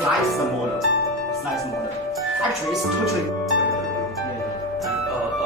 slice the model. Actually, it's totally.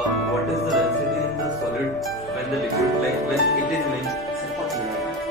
And what is the density in the solid when the liquid, like when it is in?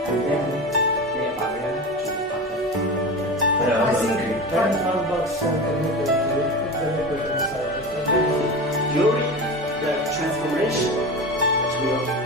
And then they barrier to bucket. Yeah, I think $10,000 and the liquid inside. during the transformation, it will